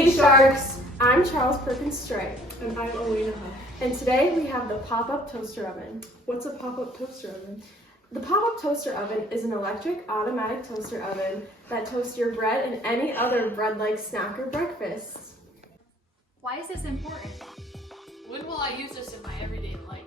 Hey Sharks! I'm Charles Perkins Stray. And I'm Elena Huff. And today we have the pop-up toaster oven. What's a pop-up toaster oven? The pop-up toaster oven is an electric automatic toaster oven that toasts your bread and any other bread-like snack or breakfast. Why is this important? When will I use this in my everyday life?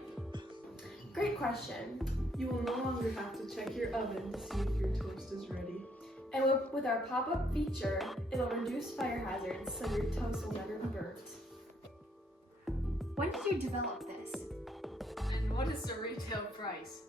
Great question. You will no longer have to check your oven to see if your toast is ready. And with our pop-up feature, it'll reduce fire hazards so your toast will never be burnt. When did you develop this? And what is the retail price?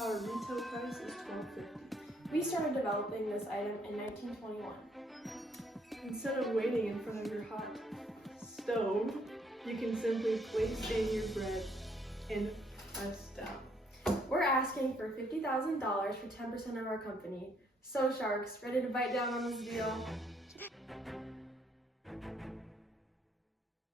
Our retail price is $12.50. We started developing this item in 1921. Instead of waiting in front of your hot stove, you can simply place in your bread and press down. We're asking for $50,000 for 10% of our company. So Sharks, ready to bite down on this deal?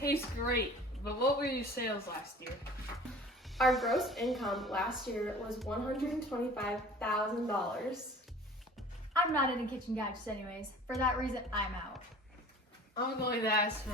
Tastes great, but what were your sales last year? Our gross income last year was $125,000. I'm not into kitchen gadgets anyways. For that reason, I'm out. I'm going to ask for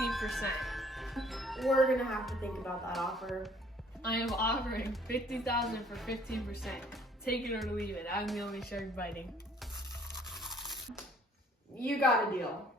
15%. We're gonna have to think about that offer. I am offering $50,000 for 15%. Take it or leave it. I'm the only shark biting. You got a deal.